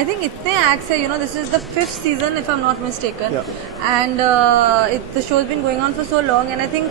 I think इतने acts है, this is the 5th season if I'm not mistaken. Yeah. And the show's been going on for so long, and I think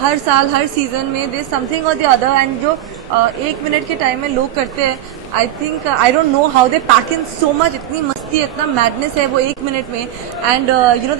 हर साल हर season में there's something or the other, and जो 1 minute के time में लोग करते हैं, I think I don't know how they pack in so much. इतनी मस्ती, इतना madness है वो 1 minute में, and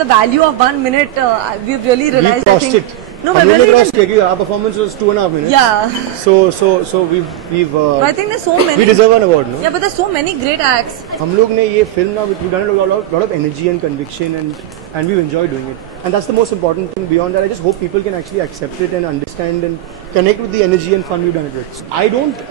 the value of 1 minute we've really realized. We crossed it. No, but really, our performance was 2.5 minutes. Yeah. So we've. But I think there's so many. We deserve an award, no? Yeah, but there's so many great acts. हम लोग ने ये film ना, we've done a lot of energy and conviction, and we've enjoyed doing it. And that's the most important thing. Beyond that, I just hope people can actually accept it and understand and connect with the energy and fun we've done it with.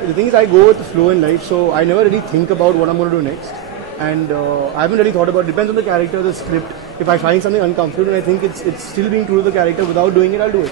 The thing is, I go with the flow in life, so I never really think about what I'm going to do next. And I haven't really thought about it. Depends on the character, the script. If I find something uncomfortable and I think it's still being true to the character without doing it, I'll do it.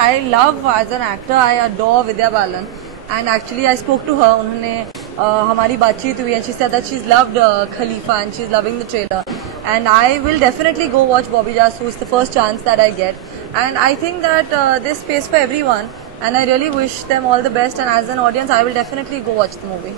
I love, as an actor, I adore Vidya Balan, and actually I spoke to her. उन्होंने हमारी बातचीत हुई, and she said that she's loved Khalifa and she's loving the trailer. And I will definitely go watch Bobby Jasu. It's the first chance that I get, and I think that there's space for everyone. And I really wish them all the best. And as an audience, I will definitely go watch the movie.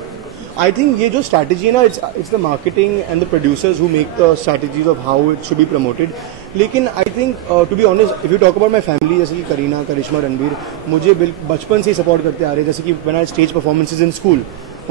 I think ये जो strategy ना, it's the marketing and the producers who make the strategies of how it should be promoted. लेकिन I think to be honest, if you talk about my family, जैसे कि करीना, करिश्मा, रणबीर, मुझे बचपन से ही support करते आ रहे हैं. जैसे कि when I had stage performances in school,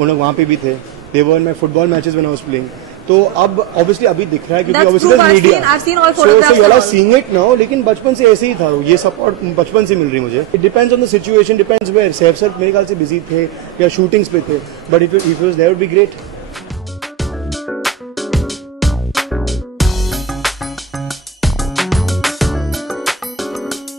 उन लोग वहाँ पे भी थे. They were in my football matches when I was playing. तो अब obviously अभी दिख रहा है क्योंकि obviously there's media. I've seen all photographs. So you all are seeing it now. लेकिन बचपन से ऐसे ही था. ये support बचपन से मिल रही मुझे. It depends on the situation, depends where. Saif sir मेरे ख्याल से busy थे या shootings पे थे. But if it was there, would be great.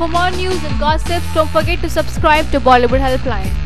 For more news and gossip, don't forget to subscribe to Bollywood Helpline.